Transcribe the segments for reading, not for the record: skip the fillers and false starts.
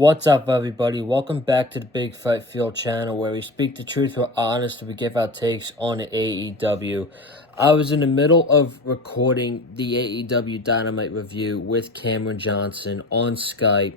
What's up, everybody? Welcome back to the Big Fight Field channel, where we speak the truth, we're honest, and we give our takes on the AEW. I was in the middle of recording the AEW Dynamite review with Cameron Johnson on Skype,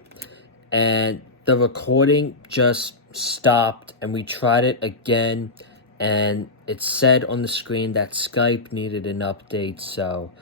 and the recording just stopped, and we tried it again, and it said on the screen that Skype needed an update, so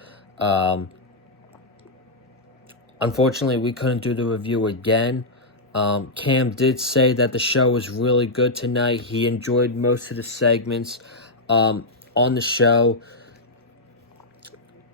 unfortunately we couldn't do the review again. Cam did say that the show was really good tonight. He enjoyed most of the segments on the show.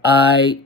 I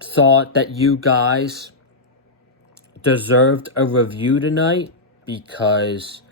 thought that you guys deserved a review tonight because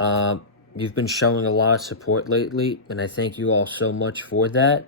you've been showing a lot of support lately, and I thank you all so much for that,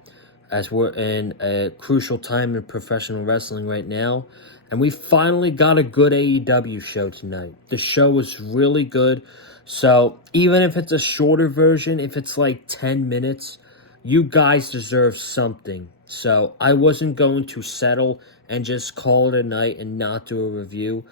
as we're in a crucial time in professional wrestling right now. And we finally got a good AEW show tonight. The show was really good. So even if it's a shorter version, if it's like 10 minutes, you guys deserve something. So I wasn't going to settle and just call it a night and not do a review.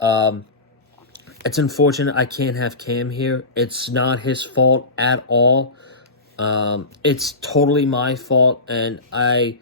It's unfortunate I can't have Cam here. It's not his fault at all. It's totally my fault, and I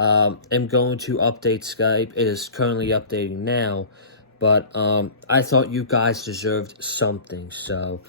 am going to update Skype. It is currently updating now, but I thought you guys deserved something. So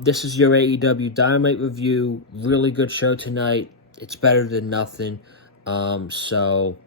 this is your AEW Dynamite review. Really good show tonight. It's better than nothing. So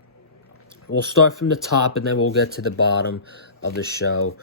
we'll start from the top, and then we'll get to the bottom of the show.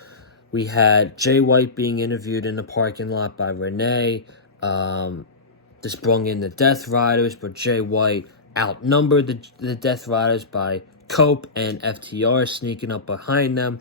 We had Jay White being interviewed in the parking lot by Renee. This brought in the Death Riders, but Jay White outnumbered the Death Riders by Cope and FTR sneaking up behind them.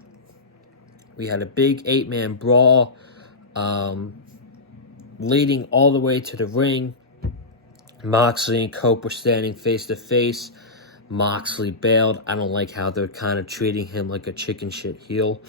We had a big 8-man brawl leading all the way to the ring. Moxley and Cope were standing face to face. Moxley bailed. I don't like how they're kind of treating him like a chicken shit heel.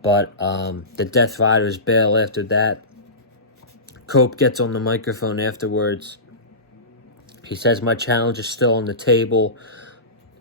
But the Death Riders bail after that. Cope gets on the microphone afterwards. He says, "My challenge is still on the table.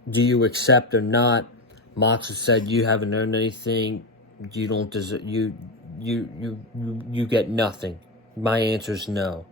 Do you accept or not?" Moxley said, "You haven't earned anything. You don't deserve. You get nothing. My answer is no."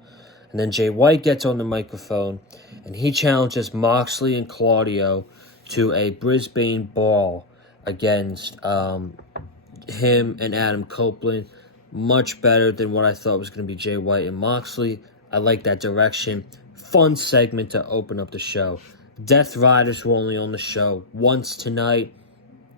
And then Jay White gets on the microphone, and he challenges Moxley and Claudio to a Brisbane brawl against him and Adam Copeland. Much better than what I thought was going to be Jay White and Moxley. I like that direction. Fun segment to open up the show. Death Riders were only on the show once tonight.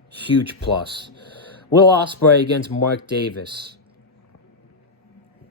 Huge plus. Will Ospreay against Mark Davis.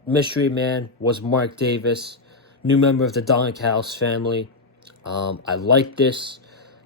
Mystery Man was Mark Davis, new member of the Donhouse family. I like this.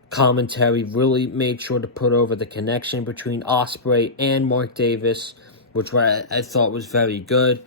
Commentary really made sure to put over the connection between Ospreay and Mark Davis, which I thought was very good.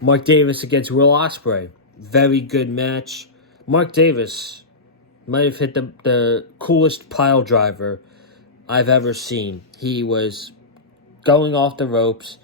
Mark Davis against Will Ospreay. Very good match. Mark Davis might have hit the coolest pile driver I've ever seen. He was going off the ropes,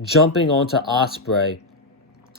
jumping onto Ospreay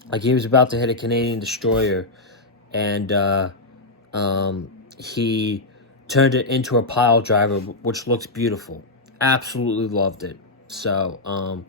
like he was about to hit a Canadian destroyer, and he turned it into a pile driver, which looks beautiful. Absolutely loved it. So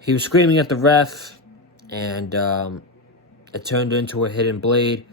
he was screaming at the ref, and it turned into a hidden blade.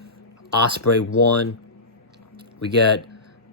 Ospreay won. We get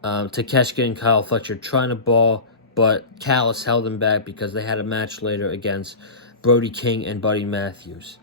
Takeshita and Kyle Fletcher trying to ball, but Callis held them back because they had a match later against Brody King and Buddy Matthews.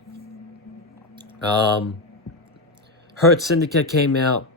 Hurt Syndicate came out.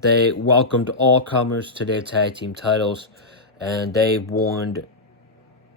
They welcomed all comers to their tag team titles, and they warned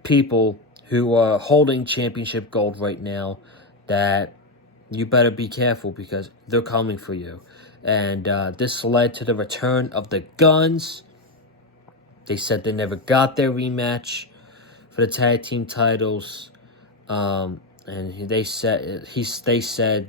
people who are holding championship gold right now that you better be careful because they're coming for you. And this led to the return of the Guns. They said they never got their rematch for the tag team titles. And they said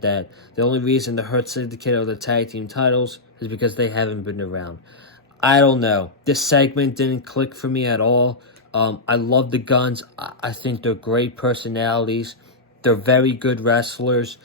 that the only reason the Hurt Syndicate are the tag team titles is because they haven't been around. I don't know. This segment didn't click for me at all. I love the Guns. I think they're great personalities. They're very good wrestlers.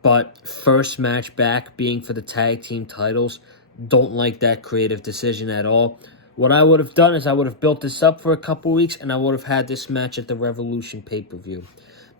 But first match back being for the tag team titles, don't like that creative decision at all. What I would have done is I would have built this up for a couple weeks, and I would have had this match at the Revolution pay-per-view.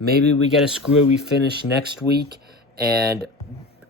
Maybe we get a screwy finish next week, and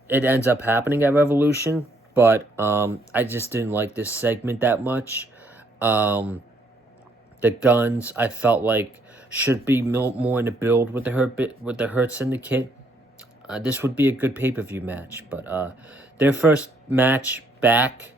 it ends up happening at Revolution. But I just didn't like this segment that much. The Guns, I felt like, should be more in the build with the Hurt Syndicate. This would be a good pay-per-view match, but their first match back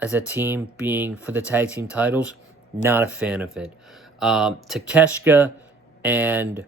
as a team being for the tag team titles, not a fan of it. Takeshita and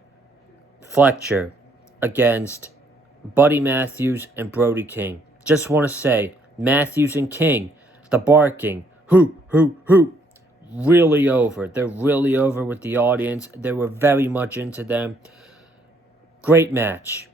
Fletcher against Buddy Matthews and Brody King. Just want to say, Matthews and King, the barking, hoo, really over. They're really over with the audience. They were very much into them. Great match.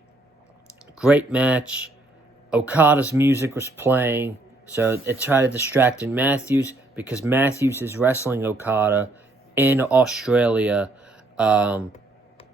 Okada's music was playing, so it tried to distract Matthews because Matthews is wrestling Okada in Australia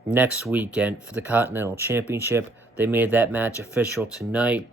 next weekend for the Continental Championship. They made that match official tonight.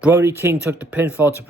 Brody King took the pinfall to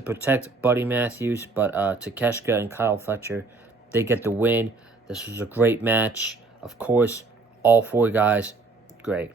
protect Buddy Matthews, but Takeshita and Kyle Fletcher, they get the win. This was a great match. Of course, all four guys, great.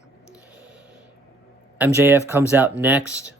MJF comes out next.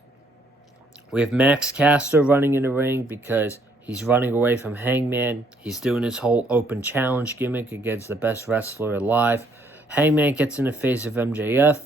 We have Max Caster running in the ring because he's running away from Hangman. He's doing his whole open challenge gimmick against the best wrestler alive. Hangman gets in the face of MJF,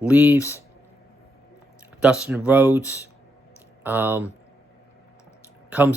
leaves. Dustin Rhodes comes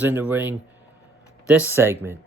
in the ring. This segment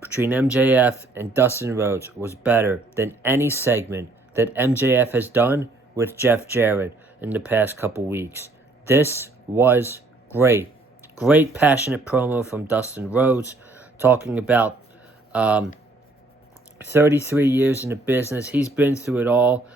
between MJF and Dustin Rhodes was better than any segment that MJF has done with Jeff Jarrett in the past couple weeks. This was great. Great passionate promo from Dustin Rhodes talking about 33 years in the business. He's been through it all,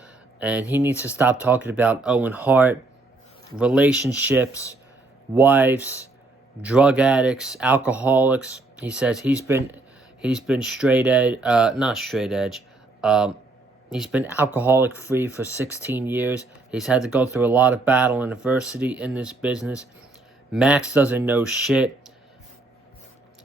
and he needs to stop talking about Owen Hart, relationships, wives, drug addicts, alcoholics. He says he's been straight edge, not straight edge. He's been alcoholic free for 16 years. He's had to go through a lot of battle and adversity in this business. Max doesn't know shit.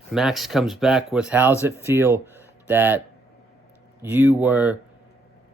Max comes back with, how's it feel that you were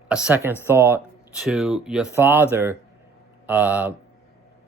a second thought to your father,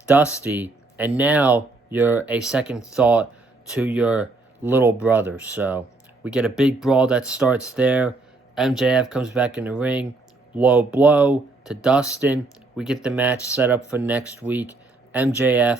Dusty, and now you're a second thought to your little brother. So we get a big brawl that starts there. MJF comes back in the ring. Low blow to Dustin. We get the match set up for next week. MJF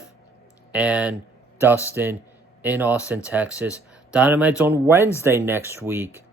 and Dustin in Austin, Texas. Dynamite's on Wednesday next week.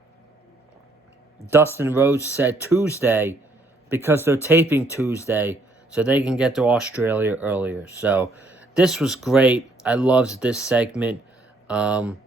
Dustin Rhodes said Tuesday because they're taping Tuesday so they can get to Australia earlier. So this was great. I loved this segment on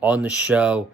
the show.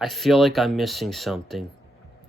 I feel like I'm missing something.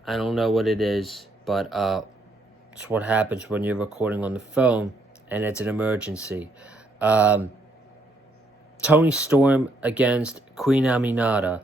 I don't know what it is, but it's what happens when you're recording on the phone and it's an emergency. Toni Storm against Queen Aminata.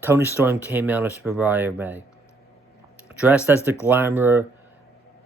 Toni Storm came out as Mariah May. Dressed as the Glamour,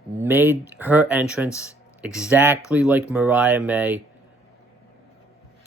made her entrance exactly like Mariah May.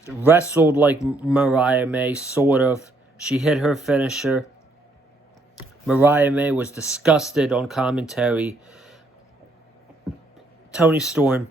Wrestled like Mariah May, sort of. She hit her finisher. Mariah May was disgusted on commentary. Toni Storm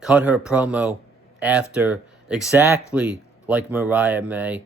cut her promo after exactly like Mariah May.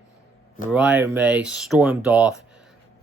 Mariah May stormed off.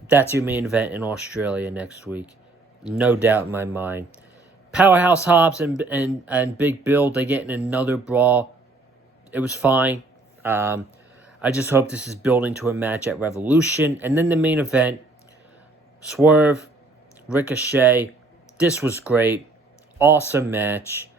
That's your main event in Australia next week. No doubt in my mind. Powerhouse Hobbs and Big Bill, they get in another brawl. It was fine. I just hope this is building to a match at Revolution. And then the main event, Swerve, Ricochet. This was great. Awesome match.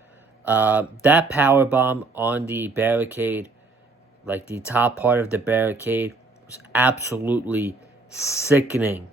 That powerbomb on the barricade, like the top part of the barricade, was absolutely sickening.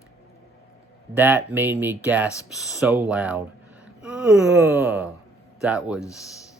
That made me gasp so loud. Ugh. That was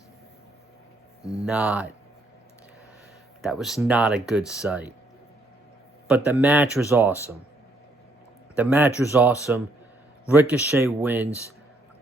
not a good sight. But the match was awesome. Ricochet wins.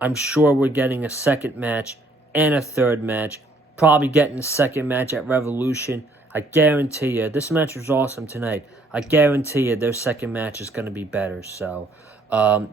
I'm sure we're getting a second match and a third match. Probably getting a second match at Revolution. I guarantee you, this match was awesome tonight. I guarantee you their second match is going to be better. So,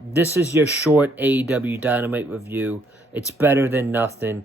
this is your short AEW Dynamite review. It's better than nothing.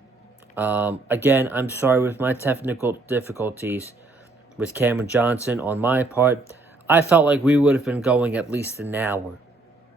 Again, I'm sorry with my technical difficulties with Cameron Johnson on my part. I felt like we would have been going at least an hour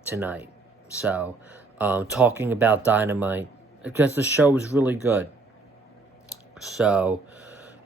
tonight. So, talking about Dynamite, because the show was really good. So,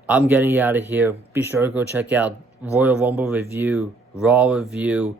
I'm getting you out of here. Be sure to go check out Royal Rumble review, Raw review,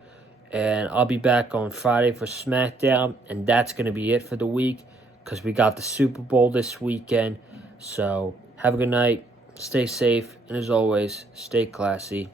and I'll be back on Friday for SmackDown, and that's going to be it for the week, because we got the Super Bowl this weekend. So, have a good night, stay safe, and as always, stay classy,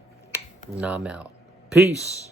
and I'm out. Peace!